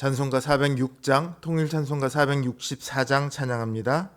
찬송가 406장, 통일찬송가 464장 찬양합니다.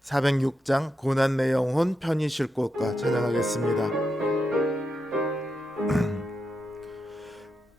406장 고난 내 영혼 편히 쉴 곳과 찬양하겠습니다.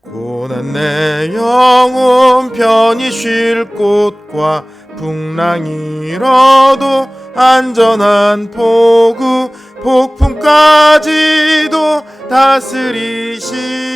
고난 내 영혼 편히 쉴 곳과 풍랑이 일어도 안전한 포구 폭풍까지도 다스리시는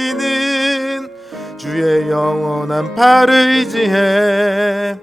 주의 영원한 팔 의지해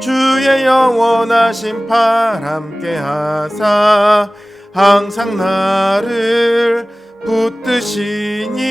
주의 영원하신 팔 함께 하사 항상 나를 붙드시니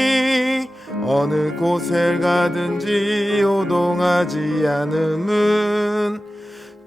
어느 곳에 가든지 요동하지 않음은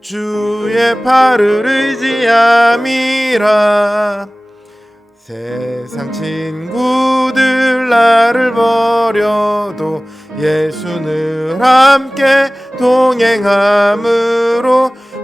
주의 팔을 의지함이라. 세상 친구들 나를 버려도 예수는 함께 동행함으로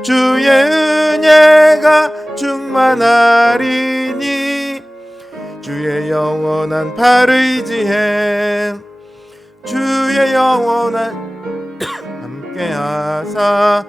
주의 은혜가 충만하리니 주의 영원한 팔 의지해 주의 영원한 함께 하사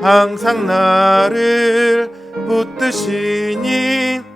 항상 나를 붙드시니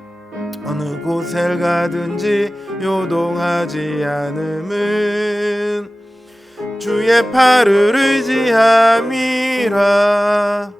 어느 곳에 가든지 요동하지 않음은 주의 팔을 의지함이라.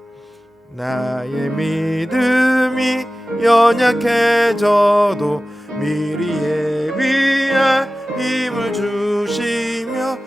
나의 믿음이 연약해져도 미리 예비한 힘을 주시며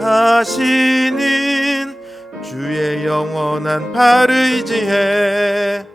하시는 주의 영원한 팔 의지해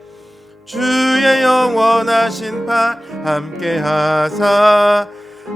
주의 영원하신 팔 함께 하사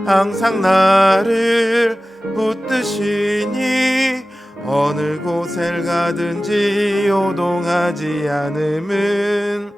항상 나를 붙드시니 어느 곳에 가든지 요동하지 않음은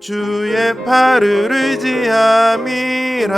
주의 팔을 의지함이라.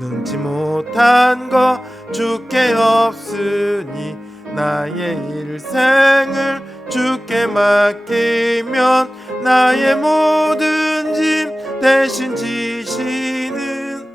능치 못한 것 주께 없으니 나의 일생을 주께 맡기면 나의 모든 짐 대신 지시는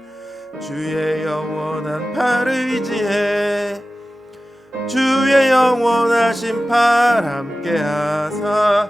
주의 영원한 팔 의지해 주의 영원하신 팔 함께 하사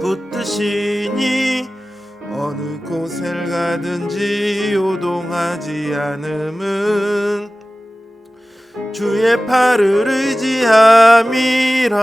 붙드시니 어느 곳에 가든지 요동하지 않음은 주의 팔을 의지함이라.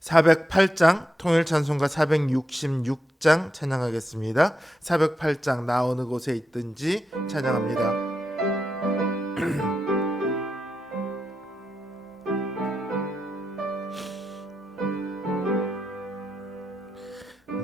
408장 통일찬송가 466장 찬양하겠습니다. 408장 나 어느 곳에 있든지 찬양합니다.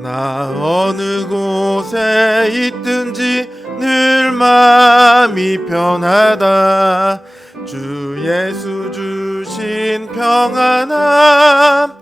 나 어느 곳에 있든지 늘 마음이 편하다. 주 예수 주신 평안함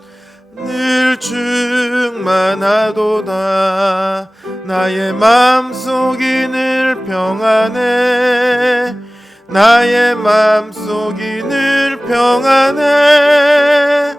늘 충만하도다. 나의 마음속이 늘 평안해 나의 마음속이 늘 평안해.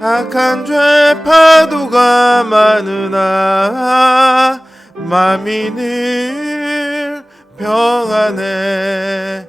악한 죄 파도가 많으나 맘이 늘 평안해.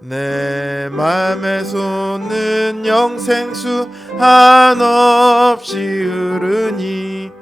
내 맘에 솟는 영생수 한없이 흐르니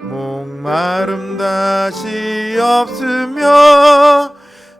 목마름 다시 없으며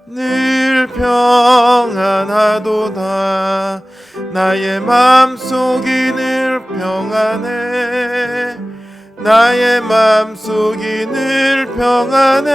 늘 평안하도다. 나의 맘속이 늘 평안해 나의 맘속이 늘 평안해.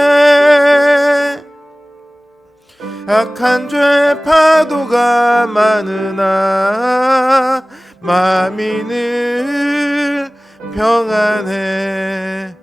악한 죄 파도가 많으나 마음이 늘 평안해.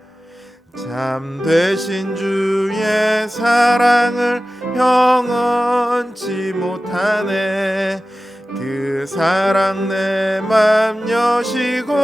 참되신 주의 사랑을 영원치 못하네. 그 사랑 내 맘 여시고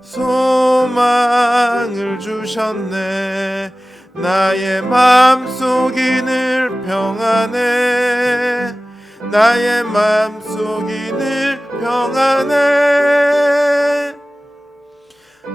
소망을 주셨네. 나의 맘속이 늘 평안해 나의 맘속이 늘 평안해.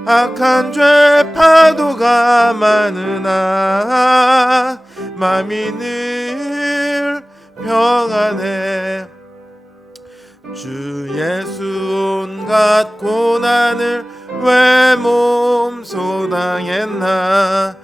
악한 죄 파도가 많으나 맘이 늘 평안해. 주 예수 온갖 고난을 왜 몸소 당했나.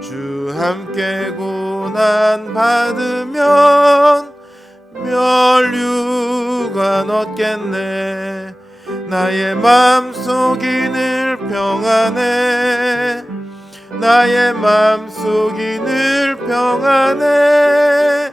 주 함께 고난 받으면 멸류관 얻겠네. 나의 맘속이 늘 평안해. 나의 맘속이 늘 평안해.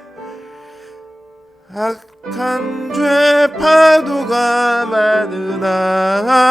악한 죄 파도가 많으나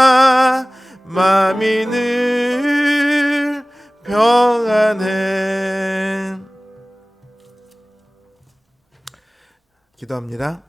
맘이 늘 평안해. 기도합니다.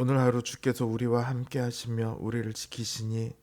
오늘 하루 주께서 우리와 함께 하시며 우리를 지키시니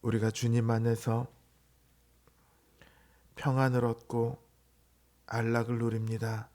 우리가 주님 안에서 평안을 얻고 안락을 누립니다.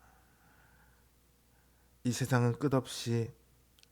이 세상은 끝없이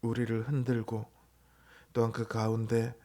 우리를 흔들고 또한 그 가운데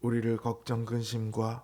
우리를 걱정 근심과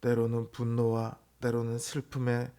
때로는 분노와 때로는 슬픔에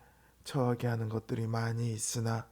처하게 하는 것들이 많이 있으나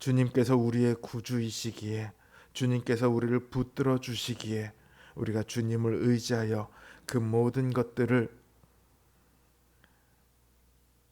주님께서 우리의 구주이시기에 주님께서 우리를 붙들어 주시기에 우리가 주님을 의지하여 그 모든 것들을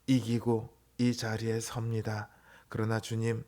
이기고 이 자리에 섭니다. 그러나 주님,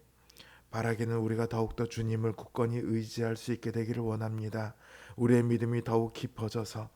바라기는 우리가 더욱더 주님을 굳건히 의지할 수 있게 되기를 원합니다. 우리의 믿음이 더욱 깊어져서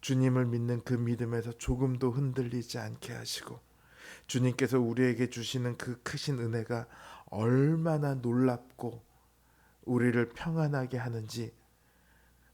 주님을 믿는 그 믿음에서 조금도 흔들리지 않게 하시고 주님께서 우리에게 주시는 그 크신 은혜가 얼마나 놀랍고 우리를 평안하게 하는지,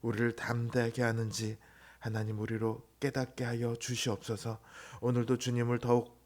우리를 담대하게 하는지 하나님 우리로 깨닫게 하여 주시옵소서. 오늘도 주님을 더욱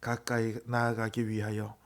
가까이 나아가기 위하여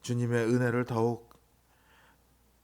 주님의 은혜를 더욱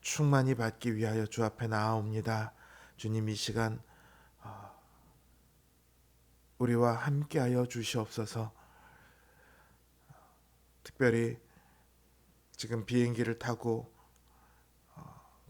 충만히 받기 위하여 주 앞에 나아옵니다. 주님, 이 시간 우리와 함께하여 주시옵소서. 특별히 지금 비행기를 타고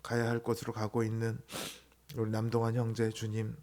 가야 할 곳으로 가고 있는 우리 남동환 형제 주님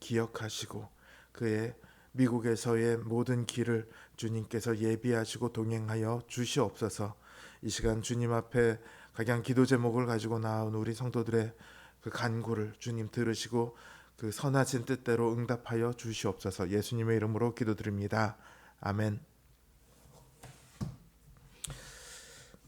기억하시고 그의 미국에서의 모든 길을 주님께서 예비하시고 동행하여 주시옵소서. 이 시간 주님 앞에 각양 기도 제목을 가지고 나온 우리 성도들의 그 간구를 주님 들으시고 그 선하신 뜻대로 응답하여 주시옵소서. 예수님의 이름으로 기도드립니다. 아멘.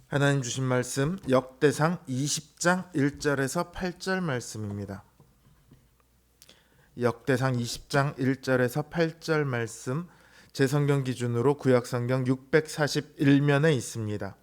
하나님 주신 말씀 역대상 20장 1절에서 8절 말씀입니다. 역대상 20장 1절에서 8절 말씀, 제 성경 기준으로 구약성경 641면에 있습니다.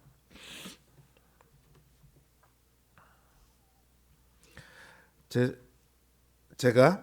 제가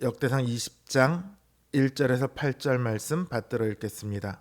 역대상 20장 1절에서 8절 말씀 받들어 읽겠습니다.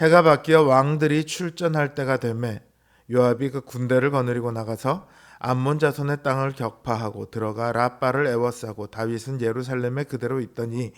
해가 바뀌어 왕들이 출전할 때가 되매 요압이 그 군대를 거느리고 나가서 암몬 자손의 땅을 격파하고 들어가 랍바를 에워싸고 다윗은 예루살렘에 그대로 있더니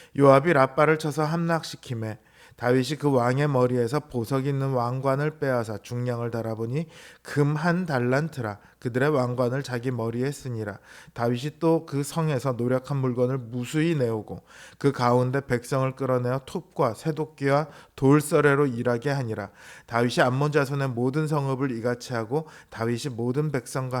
요압이 랍바를 쳐서 함락시키매 다윗이 그 왕의 머리에서 보석 있는 왕관을 빼앗아 중량을 달아보니 금 한 달란트라. 그들의 왕관을 자기 머리에 쓰니라. 다윗이 또 그 성에서 노력한 물건을 무수히 내오고 그 가운데 백성을 끌어내어 톱과 쇠도끼와 돌서래로 일하게 하니라. 다윗이 암몬 자손의 모든 성읍을 이같이 하고 다윗이 모든 백성과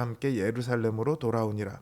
함께 예루살렘으로 돌아오니라.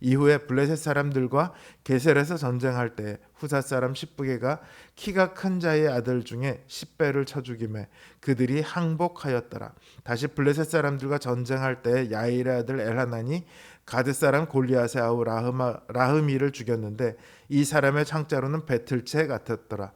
이후에 블레셋 사람들과 게셀에서 전쟁할 때 후사 사람 십부게가 키가 큰 자의 아들 중에 10배를 쳐 죽이매 그들이 항복하였더라. 다시 블레셋 사람들과 전쟁할 때 야일의 아들 엘하난이 가드 사람 골리앗의 아우 라흐미를 죽였는데 이 사람의 창자로는 배틀채 같았더라.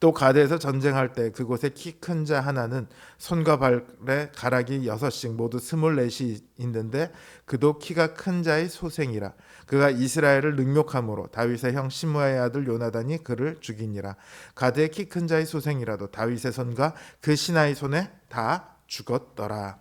또 가드에서 전쟁할 때 그곳에 키 큰 자 하나는 손과 발에 가락이 6씩 모두 24이 있는데 그도 키가 큰 자의 소생이라. 그가 이스라엘을 능욕함으로 다윗의 형 시므아의 아들 요나단이 그를 죽이니라. 가드의 키 큰 자의 소생이라도 다윗의 손과 그 신하의 손에 다 죽었더라.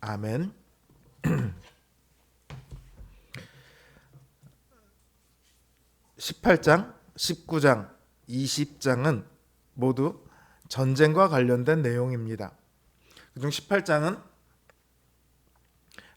아멘. 18장, 19장, 20장은 모두 전쟁과 관련된 내용입니다. 그중 18장은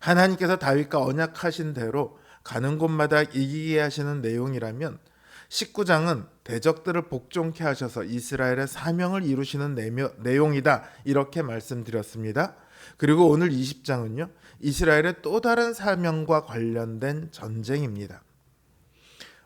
하나님께서 다윗과 언약하신 대로 가는 곳마다 이기게 하시는 내용이라면 19장은 대적들을 복종케 하셔서 이스라엘의 사명을 이루시는 내용이다, 이렇게 말씀드렸습니다. 그리고 오늘 20장은요, 이스라엘의 또 다른 사명과 관련된 전쟁입니다.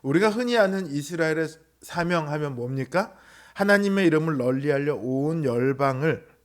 우리가 흔히 아는 이스라엘의 사명하면 뭡니까? 하나님의 이름을 널리 알려 온 열방을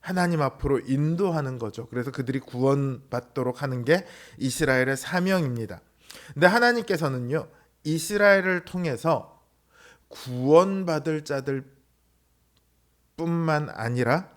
하나님 앞으로 인도하는 거죠. 그래서 그들이 구원받도록 하는 게 이스라엘의 사명입니다. 근데 하나님께서는요, 이스라엘을 통해서 구원받을 자들 뿐만 아니라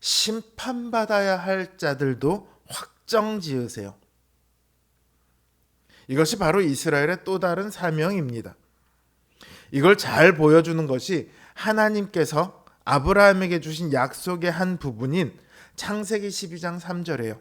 심판받아야 할 자들도 확정 지으세요. 이것이 바로 이스라엘의 또 다른 사명입니다. 이걸 잘 보여주는 것이 하나님께서 아브라함에게 주신 약속의 한 부분인 창세기 12장 3절이에요.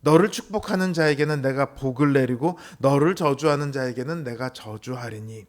너를 축복하는 자에게는 내가 복을 내리고 너를 저주하는 자에게는 내가 저주하리니.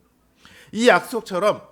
이 약속처럼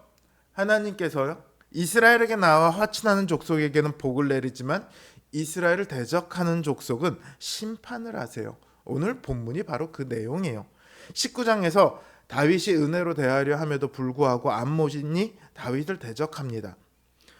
하나님께서요, 이스라엘에게 나와 화친하는 족속에게는 복을 내리지만 이스라엘을 대적하는 족속은 심판을 하세요. 오늘 본문이 바로 그 내용이에요. 19장에서 다윗이 은혜로 대하려 함에도 불구하고 암몬이 다윗을 대적합니다.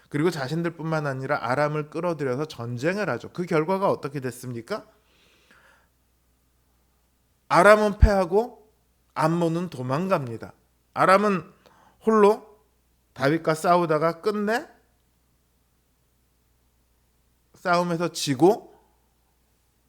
그리고 자신들뿐만 아니라 아람을 끌어들여서 전쟁을 하죠. 그 결과가 어떻게 됐습니까? 아람은 패하고 암몬은 도망갑니다. 아람은 홀로 다윗과 싸우다가 끝내 싸움에서 지고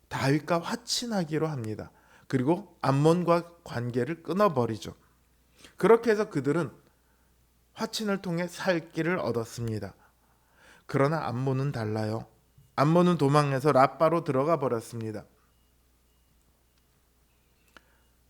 다윗과 화친하기로 합니다. 그리고 암몬과 관계를 끊어버리죠. 그렇게 해서 그들은 화친을 통해 살 길을 얻었습니다. 그러나 암몬은 달라요. 암몬은 도망해서 라빠로 들어가 버렸습니다.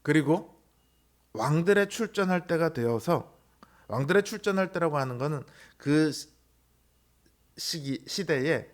그리고 왕들의 출전할 때가 되어서, 왕들의 출전할 때라고 하는 것은 그 시대에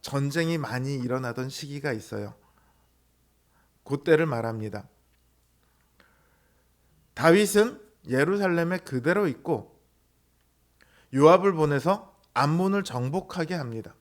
전쟁이 많이 일어나던 시기가 있어요. 그때를 말합니다. 다윗은 예루살렘에 그대로 있고 요압을 보내서 암몬을 정복하게 합니다.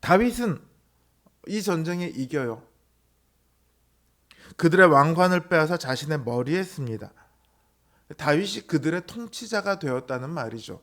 다윗은 이 전쟁에 이겨요. 그들의 왕관을 빼앗아 자신의 머리에 씁니다. 다윗이 그들의 통치자가 되었다는 말이죠.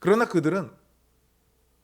그러나 그들은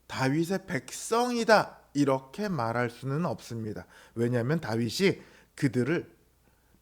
다윗의 백성이다, 이렇게 말할 수는 없습니다. 왜냐하면 다윗이 그들을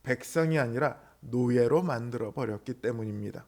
백성이 아니라 노예로 만들어 버렸기 때문입니다.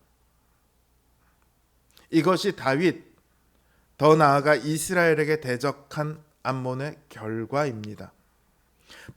이것이 다윗, 더 나아가 이스라엘에게 대적한 암몬의 결과입니다.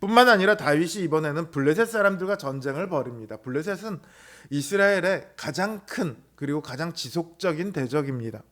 뿐만 아니라 다윗이 이번에는 블레셋 사람들과 전쟁을 벌입니다. 블레셋은 이스라엘의 가장 큰 그리고 가장 지속적인 대적입니다.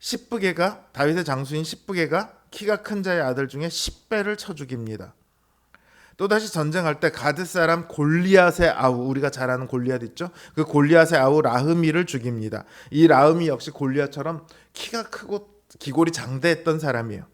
십브게가, 다윗의 장수인 십브게가 키가 큰 자의 아들 중에 10배를 쳐 죽입니다. 또다시 전쟁할 때 가드 사람 골리앗의 아우, 우리가 잘 아는 골리앗 있죠? 그 골리앗의 아우 라흐미를 죽입니다. 이 라흐미 역시 골리앗처럼 키가 크고 기골이 장대했던 사람이에요.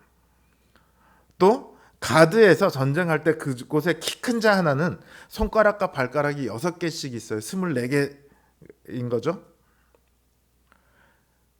또 가드에서 전쟁할 때 그곳에 키 큰 자 하나는 손가락과 발가락이 6개씩 있어요. 24개인 거죠.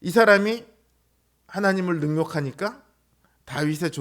이 사람이 하나님을 능욕하니까 다윗의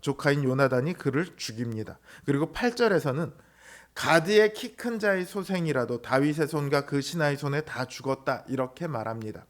조카인 요나단이 그를 죽입니다. 그리고 8절에서는 가드의 키 큰 자의 소생이라도 다윗의 손과 그 신하의 손에 다 죽었다, 이렇게 말합니다.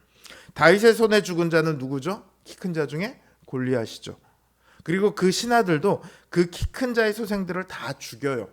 다윗의 손에 죽은 자는 누구죠? 키 큰 자 중에 골리앗이죠. 그리고 그 신하들도 그 키 큰 자의 소생들을 다 죽여요.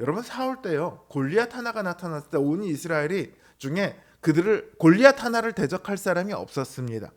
여러분, 사울 때요, 골리앗 하나가 나타났을 때 온 이스라엘이 중에 그들을, 골리앗 하나를 대적할 사람이 없었습니다.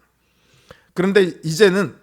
그런데 이제는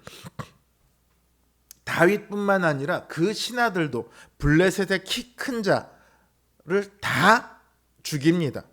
다윗뿐만 아니라 그 신하들도 블레셋의 키 큰 자를 다 죽입니다.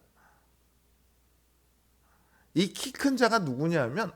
이 키 큰 자가 누구냐면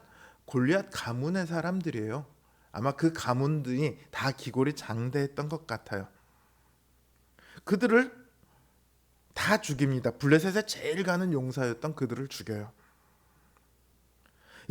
골리앗 가문의 사람들이에요. 아마 그 가문들이 다 기골이 장대했던 것 같아요. 그들을 다 죽입니다. 블레셋에 제일 가는 용사였던 그들을 죽여요.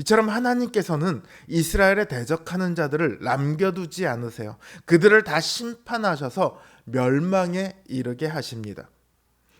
이처럼 하나님께서는 이스라엘에 대적하는 자들을 남겨두지 않으세요. 그들을 다 심판하셔서 멸망에 이르게 하십니다.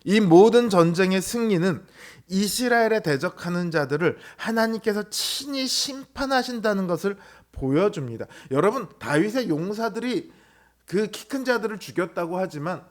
이 모든 전쟁의 승리는 이스라엘에 대적하는 자들을 하나님께서 친히 심판하신다는 것을 보여줍니다. 여러분, 다윗의 용사들이 그 키 큰 자들을 죽였다고 하지만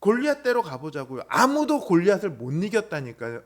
골리앗대로 가보자고요. 아무도 골리앗을 못 이겼다니까요.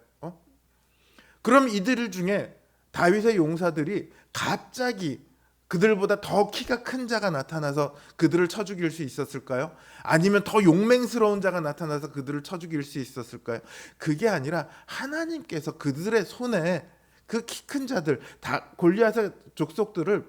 그럼 이들 중에 다윗의 용사들이 갑자기 그들보다 더 키가 큰 자가 나타나서 그들을 쳐 죽일 수 있었을까요? 아니면 더 용맹스러운 자가 나타나서 그들을 쳐 죽일 수 있었을까요? 그게 아니라 하나님께서 그들의 손에 그 키 큰 자들, 다 골리앗의 족속들을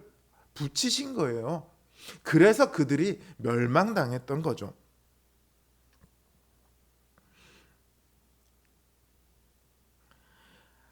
붙이신 거예요. 그래서 그들이 멸망당했던 거죠.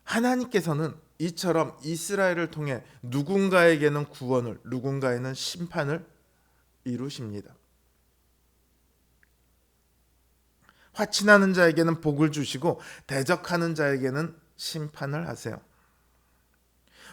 하나님께서는 이처럼 이스라엘을 통해 누군가에게는 구원을, 누군가에는 심판을 이루십니다. 화친하는 자에게는 복을 주시고 대적하는 자에게는 심판을 하세요.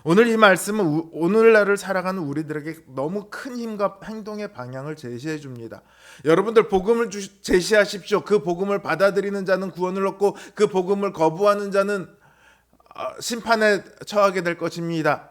오늘 이 말씀은 오늘날을 살아가는 우리들에게 너무 큰 힘과 행동의 방향을 제시해 줍니다. 여러분들 복음을 제시하십시오. 그 복음을 받아들이는 자는 구원을 얻고 그 복음을 거부하는 자는 심판에 처하게 될 것입니다.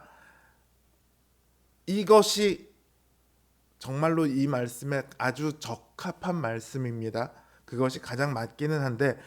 이것이 정말로 이 말씀에 아주 적합한 말씀입니다. 그것이 가장 맞기는 한데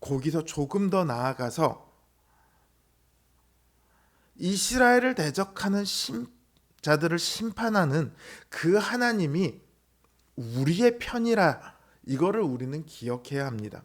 거기서 조금 더 나아가서 이스라엘을 대적하는 자들을 심판하는 그 하나님이 우리의 편이라, 이거를 우리는 기억해야 합니다.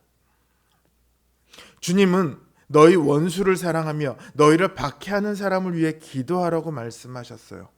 주님은 너희 원수를 사랑하며 너희를 박해하는 사람을 위해 기도하라고 말씀하셨어요.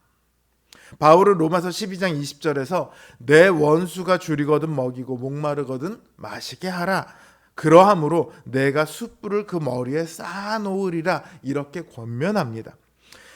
바울은 로마서 12장 20절에서 내 원수가 줄이거든 먹이고 목마르거든 마시게 하라. 그러함으로 내가 숯불을 그 머리에 쌓아놓으리라, 이렇게 권면합니다.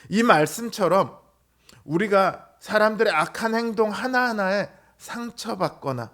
이 말씀처럼 우리가 사람들의 악한 행동 하나하나에 상처받거나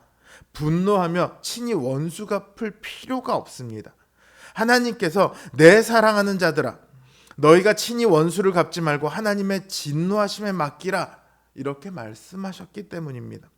분노하며 친히 원수 갚을 필요가 없습니다. 하나님께서 내 사랑하는 자들아 너희가 친히 원수를 갚지 말고 하나님의 진노하심에 맡기라, 이렇게 말씀하셨기 때문입니다.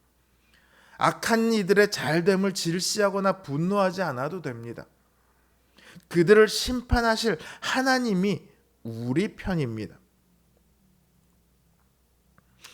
악한 이들의 잘됨을 질시하거나 분노하지 않아도 됩니다. 그들을 심판하실 하나님이 우리 편입니다.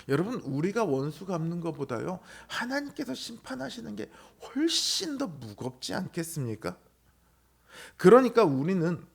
여러분, 우리가 원수 갚는 것보다요 하나님께서 심판하시는 게 훨씬 더 무겁지 않겠습니까? 그러니까 우리는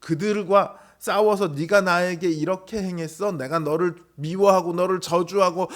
그들과 싸워서 네가 나에게 이렇게 행했어, 내가 너를 미워하고 너를 저주하고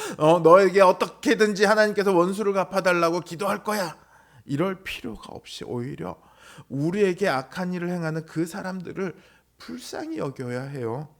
너에게 어떻게든지 하나님께서 원수를 갚아달라고 기도할 거야, 이럴 필요가 없이 오히려 우리에게 악한 일을 행하는 그 사람들을 불쌍히 여겨야 해요.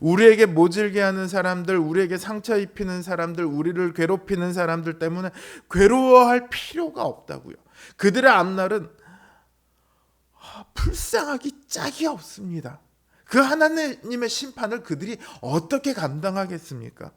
우리에게 모질게 하는 사람들, 우리에게 상처 입히는 사람들, 우리를 괴롭히는 사람들 때문에 괴로워할 필요가 없다고요. 그들의 앞날은 불쌍하기 짝이 없습니다. 그 하나님의 심판을 그들이 어떻게 감당하겠습니까?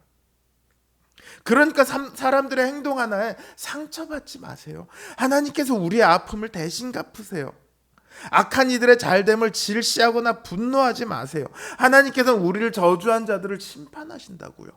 그러니까 사람들의 행동 하나에 상처받지 마세요. 하나님께서 우리의 아픔을 대신 갚으세요. 악한 이들의 잘됨을 질시하거나 분노하지 마세요. 하나님께서는 우리를 저주한 자들을 심판하신다고요.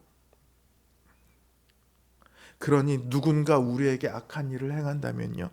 그러니 누군가 우리에게 악한 일을 행한다면요,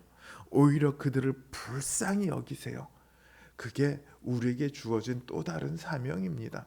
오히려 그들을 불쌍히 여기세요. 그게 우리에게 주어진 또 다른 사명입니다.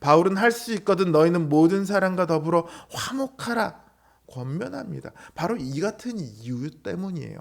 바울은 할 수 있거든 너희는 모든 사람과 더불어 화목하라 권면합니다. 바로 이 같은 이유 때문이에요.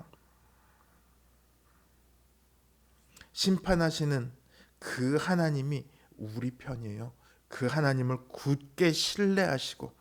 심판하시는 그 하나님이 우리 편이에요. 그 하나님을 굳게 신뢰하시고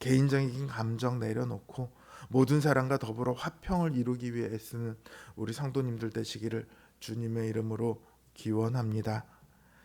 개인적인 감정 내려놓고 모든 사람과 더불어 화평을 이루기 위해 애쓰는 우리 성도님들 되시기를 주님의 이름으로 기원합니다.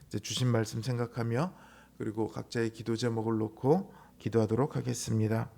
이제 주신 말씀 생각하며 그리고 각자의 기도 제목을 놓고 기도하도록 하겠습니다.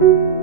you.